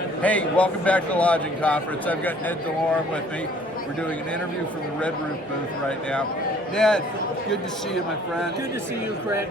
Hey, welcome back to the Lodging Conference. I've got Ned DeLorme with me. We're doing an interview from the Red Roof booth right now. Ned, good to see you, my friend. Good to see you, Craig.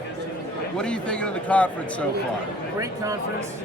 What are you thinking of the conference so far? Great conference.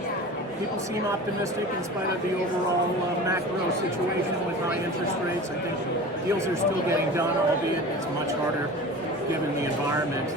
People seem optimistic in spite of the overall macro situation with high interest rates. I think deals are still getting done, albeit it's much harder given the environment,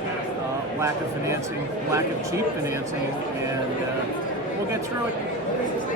lack of financing, lack of cheap financing, and we'll get through it.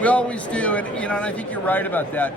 We always do, and and I think you're right about that.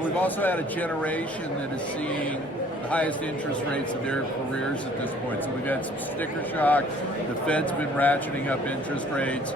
We've also had a generation that is seeing the highest interest rates of their careers at this point. So we've had some sticker shock. The Fed's been ratcheting up interest rates.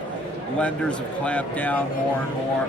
Lenders have clamped down more and more.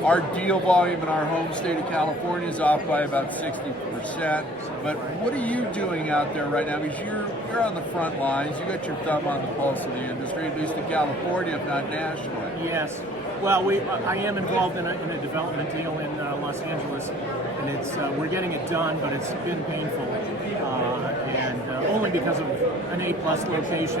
Our deal volume in our home state of California is off by about 60%. But what are you doing out there right now? Because you're on the front lines. You got your thumb on the pulse of the industry, at least in California, if not nationally. Yes. Well, I am involved in a development deal in Los Angeles, and it's we're getting it done, but it's been painful, and only because of an A-plus location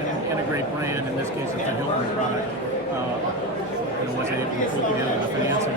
and a great brand. In this case, it's a Hilton product. And wasn't able to put together the financing.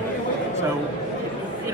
So,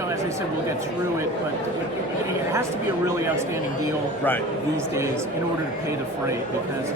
as I said, we'll get through it, but it has to be a really outstanding deal these days in order to pay the freight, because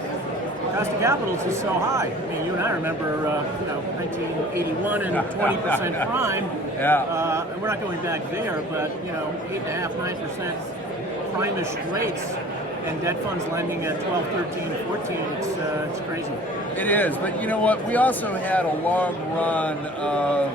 cost of capital is so high. I mean, you and I remember, 1981 and 20% prime. Yeah. And we're not going back there, but 8.5%, 9% prime-ish rates, and debt funds lending at 12, 13, 14. It's crazy. It is, but you know what? We also had a long run of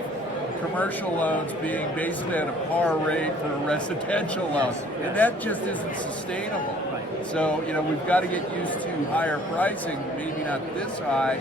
commercial loans being basically at a par rate for a residential loan, and that just isn't sustainable. Right. So, we've got to get used to higher pricing, maybe not this high.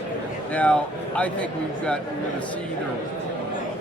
Now, I think we're going to see either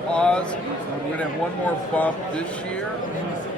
pause, we're going to have one more bump this year,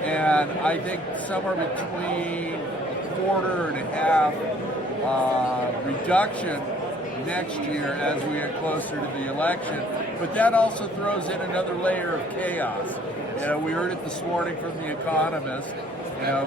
and I think somewhere between a quarter and a half reduction next year as we get closer to the election. But that also throws in another layer of chaos. We heard it this morning from The Economist.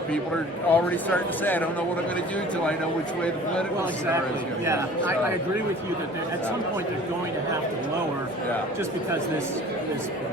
People are already starting to say, I don't know what I'm going to do until I know which way the political scenario is going to go. Yeah, I agree with you that at some point they're going to have to lower, just because this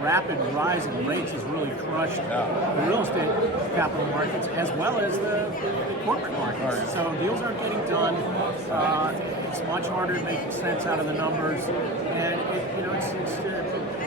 rapid rise in rates has really crushed the real estate capital markets as well as the corporate markets. So deals aren't getting done. It's much harder to make sense out of the numbers, and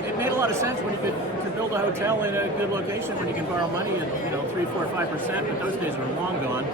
it made a lot of sense when you could build a hotel in a good location when you can borrow money at 3, 4, 5%, but those days are long gone.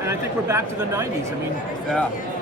And I think we're back to the 90s. I mean,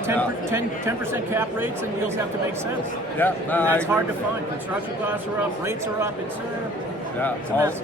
10% cap rates and deals have to make sense. Yeah, and that's hard to find. Construction costs are up, rates are up. It's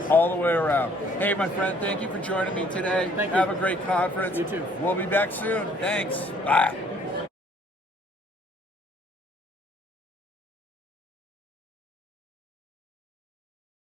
all the way around. Hey, my friend, thank you for joining me today. Thank you. Have a great conference. You too. We'll be back soon. Thanks. Bye.